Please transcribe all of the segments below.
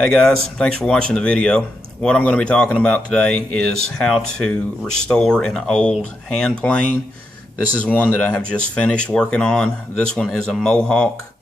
Hey guys, thanks for watching the video. What I'm going to be talking about today is how to restore an old hand plane. This is one that I have just finished working on. This one is a Mohawk,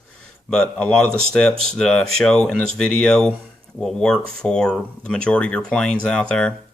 but a lot of the steps that I show in this video will work for the majority of your planes out there.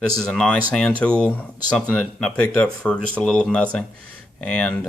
This is a nice hand tool, something that I picked up for just a little of nothing. And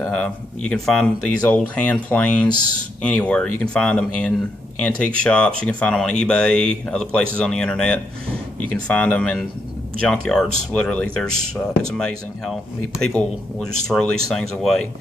you can find these old hand planes anywhere. You can find them in antique shops, you can find them on eBay, other places on the internet. You can find them in junkyards, literally. It's amazing how people will just throw these things away.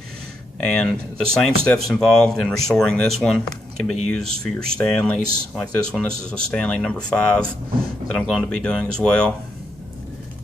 And the same steps involved in restoring this one can be used for your Stanleys, like this one. This is a Stanley number 5 that I'm going to be doing as well.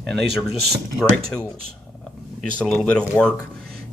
And these are just great tools. Just a little bit of work,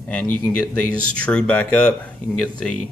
and you can get these trued back up. You can get the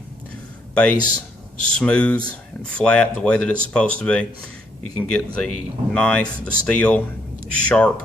base smooth and flat the way that it's supposed to be. You can get the knife, the steel, sharp,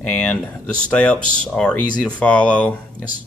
and the steps are easy to follow.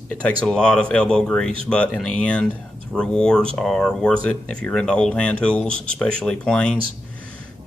It takes a lot of elbow grease, but in the end, the rewards are worth it if you're into old hand tools, especially planes.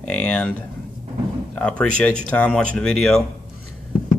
And I appreciate your time watching the video.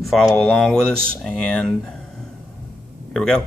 Follow along with us, and here we go.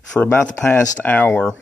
For about the past hour,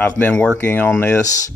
I've been working on this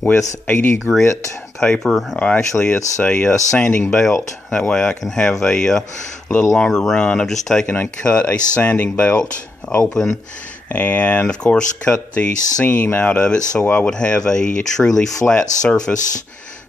with 80 grit paper. Actually, it's a sanding belt. That way I can have a little longer run. I've just taken and cut a sanding belt open, and of course cut the seam out of it so I would have a truly flat surface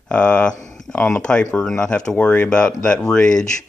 on the paper and not have to worry about that ridge.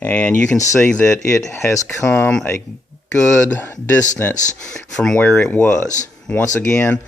And you can see that it has come a good distance from where it was. Once again,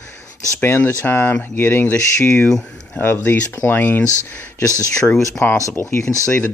spend the time getting the shoe of these planes just as true as possible. You can see the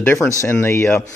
difference in the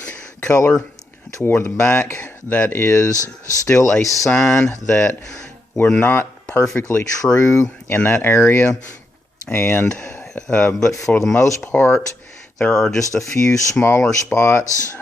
color toward the back. That is still a sign that we're not perfectly true in that area, and but for the most part there are just a few smaller spots.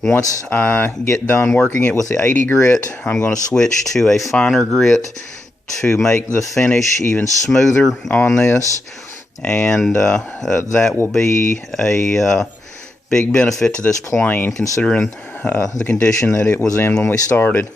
Once I get done working it with the 80 grit, I'm going to switch to a finer grit to make the finish even smoother on this, and that will be a big benefit to this plane considering the condition that it was in when we started.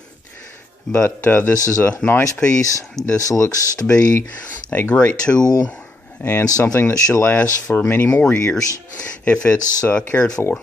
But this is a nice piece. This looks to be a great tool and something that should last for many more years if it's cared for.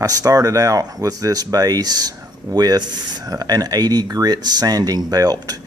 I started out with this base with an 80 grit sanding belt.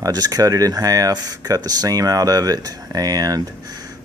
I just cut it in half, cut the seam out of it, and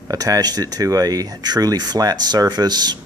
attached it to a truly flat surface,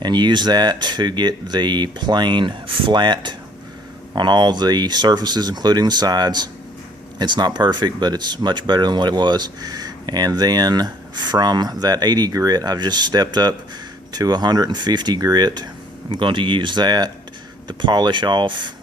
and used that to get the plane flat on all the surfaces, including the sides. It's not perfect, but it's much better than what it was. And then from that 80 grit, I've just stepped up to 150 grit. I'm going to use that to polish off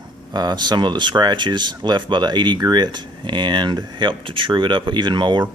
some of the scratches left by the 80 grit and help to true it up even more.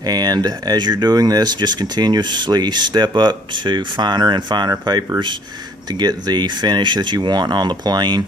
And as you're doing this, just continuously step up to finer and finer papers to get the finish that you want on the plane,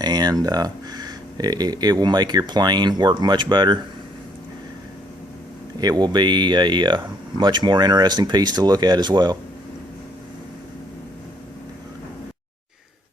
and it will make your plane work much better. It will be a much more interesting piece to look at as well.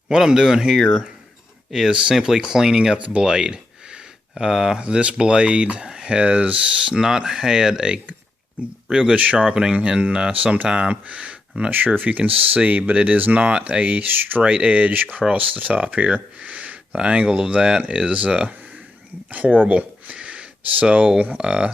What I'm doing here is simply cleaning up the blade. This blade has not had a real good sharpening in some time. I'm not sure if you can see, but it is not a straight edge across the top here. The angle of that is horrible. So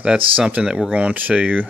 that's something that we're going to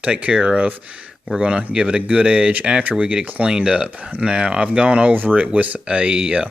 take care of. We're going to give it a good edge after we get it cleaned up. Now, I've gone over it with a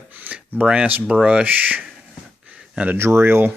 brass brush and a drill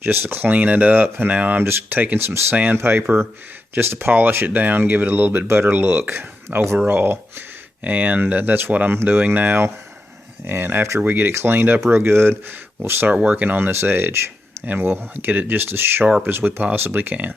just to clean it up. And now I'm just taking some sandpaper just to polish it down, give it a little bit better look overall. And that's what I'm doing now. And after we get it cleaned up real good, we'll start working on this edge, and we'll get it just as sharp as we possibly can.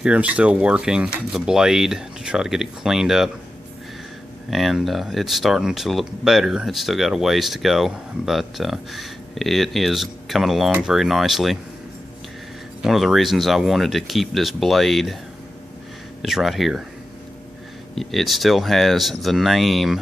Here I'm still working the blade to try to get it cleaned up. and it's starting to look better. It's still got a ways to go, but it is coming along very nicely. One of the reasons I wanted to keep this blade is right here. It still has the name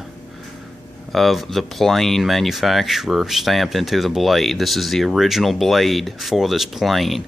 of the plane manufacturer stamped into the blade. This is the original blade for this plane,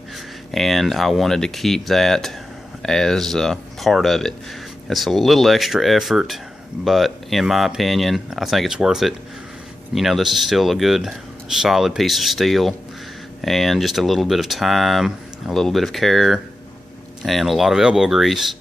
and I wanted to keep that as part of it. It's a little extra effort, but in my opinion, I think it's worth it. You know, this is still a good solid piece of steel, and just a little bit of time, a little bit of care, and a lot of elbow grease,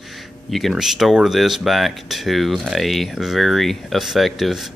you can restore this back to a very effective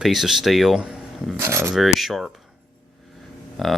piece of steel, a very sharp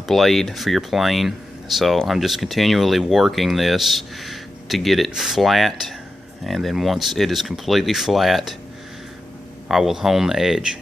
blade for your plane. So I'm just continually working this to get it flat, and then once it is completely flat, I will hone the edge.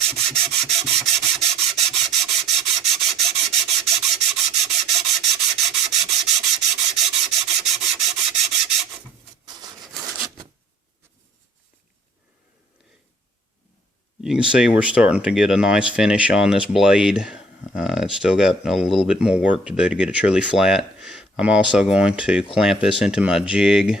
You can see we're starting to get a nice finish on this blade. It's still got a little bit more work to do to get it truly flat. I'm also going to clamp this into my jig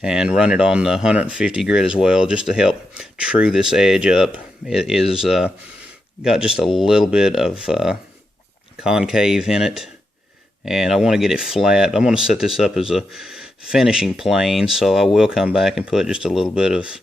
and run it on the 150 grit as well, just to help true this edge up. It is got just a little bit of concave in it, and I want to get it flat. I'm going to set this up as a finishing plane, so I will come back and put just a little bit of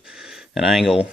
an angle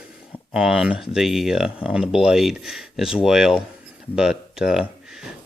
on the blade as well, but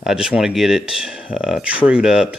I just want to get it trued up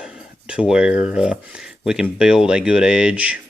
to where we can build a good edge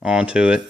onto it,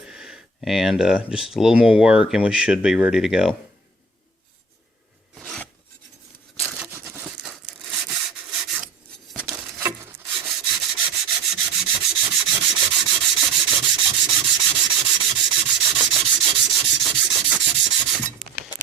and just a little more work and we should be ready to go.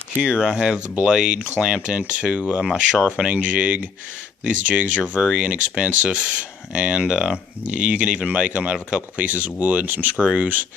Here I have the blade clamped into my sharpening jig. These jigs are very inexpensive, and you can even make them out of a couple pieces of wood, some screws.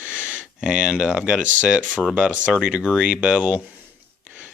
And I've got it set for about a 30-degree bevel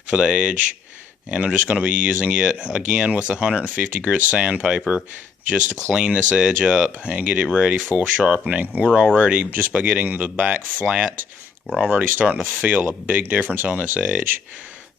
for the edge, and I'm just going to be using it again with 150 grit sandpaper just to clean this edge up and get it ready for sharpening. We're already, just by getting the back flat, we're already starting to feel a big difference on this edge.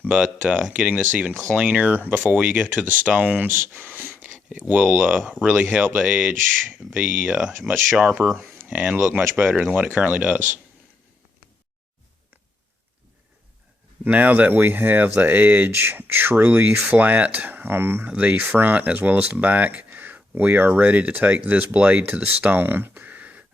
But getting this even cleaner before we get to the stones, it will really help the edge be much sharper and look much better than what it currently does. Now that we have the edge truly flat on the front as well as the back, we are ready to take this blade to the stone.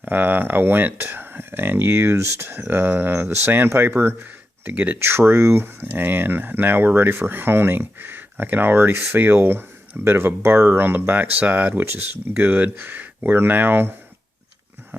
I went and used the sandpaper to get it true, and now we're ready for honing. I can already feel a bit of a burr on the back side, which is good. We're now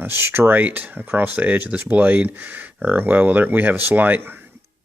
straight across the edge of this blade, or well, we have a slight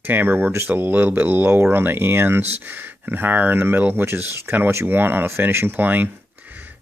camber. We're just a little bit lower on the ends and higher in the middle, which is kind of what you want on a finishing plane.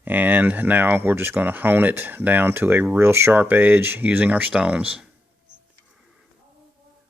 And now we're just going to hone it down to a real sharp edge using our stones.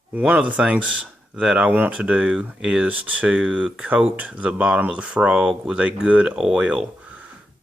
One of the things that I want to do is to coat the bottom of the frog with a good oil.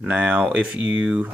Now, if you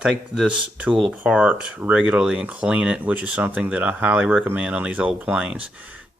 take this tool apart regularly and clean it, which is something that I highly recommend on these old planes,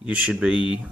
you should be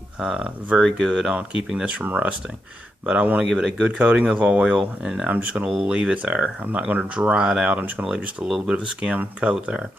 very good on keeping this from rusting. But I want to give it a good coating of oil, and I'm just going to leave it there. I'm not going to dry it out. I'm just going to leave just a little bit of a skim coat there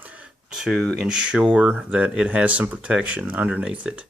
to ensure that it has some protection underneath it.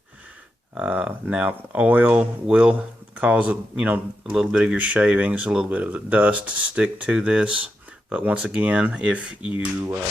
Now, oil will cause a little bit of your shavings, a little bit of the dust to stick to this. But once again, if you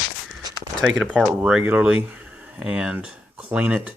take it apart regularly and clean it,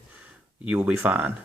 you will be fine.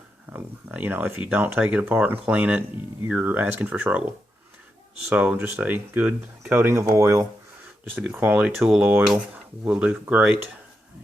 If you don't take it apart and clean it, you're asking for trouble. So just a good coating of oil, just a good quality tool oil will do great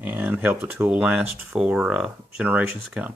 and help the tool last for generations to come.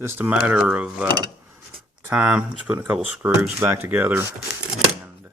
just a matter of time. Just putting a couple screws back together, and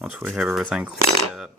once we have everything cleaned up.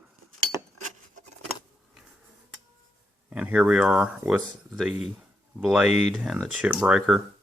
And here we are with the blade and the chip breaker.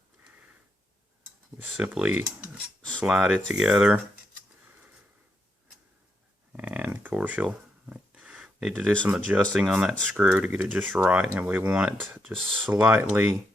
We simply slide it together, and of course you'll need to do some adjusting on that screw to get it just right, and we want it just slightly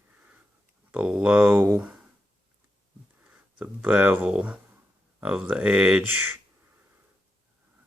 below the bevel of the edge,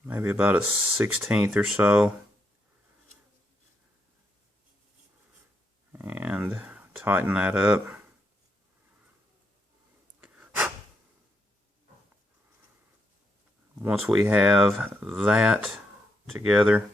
maybe about a 1/16 or so, and tighten that up. Once we have that together,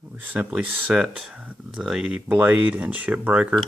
we simply set the blade and chip breaker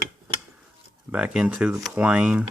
back into the plane,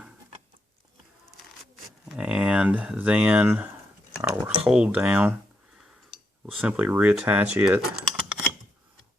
and then our hold down, we'll simply reattach it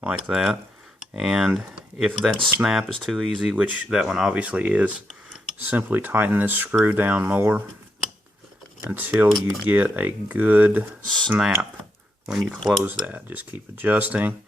like that. And if that snap is too easy, which that one obviously is, simply tighten this screw down more until you get a good snap when you close that. Just keep adjusting,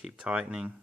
keep tightening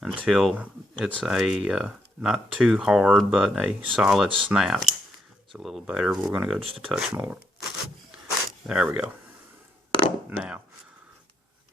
until it's a not too hard, but a solid snap. It's a little better. We're going to go just a touch more. There we go. Now,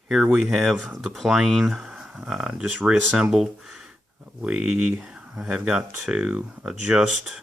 here we have the plane just reassembled. We have got to adjust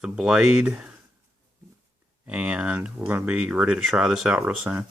the blade, and we're going to be ready to try this out real soon.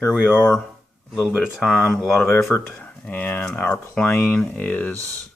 Here we are, a little bit of time, a lot of effort, and our plane is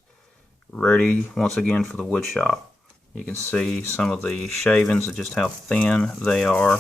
ready once again for the wood shop. You can see some of the shavings of just how thin they are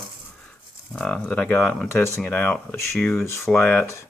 that I got when testing it out. The shoe is flat,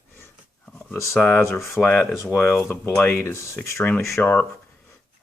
the sides are flat as well, the blade is extremely sharp,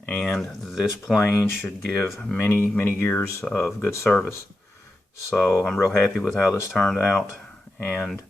and this plane should give many, many years of good service. So I'm real happy with how this turned out, and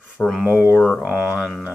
for more on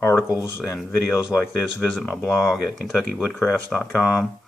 articles and videos like this, visit my blog at KentuckyWoodcrafts.com.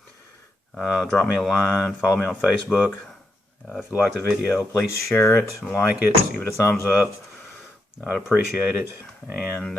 Drop me a line, follow me on Facebook. If you like the video, please share it, like it, give it a thumbs up. I'd appreciate it. And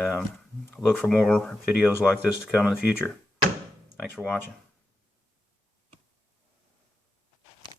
look for more videos like this to come in the future. Thanks for watching.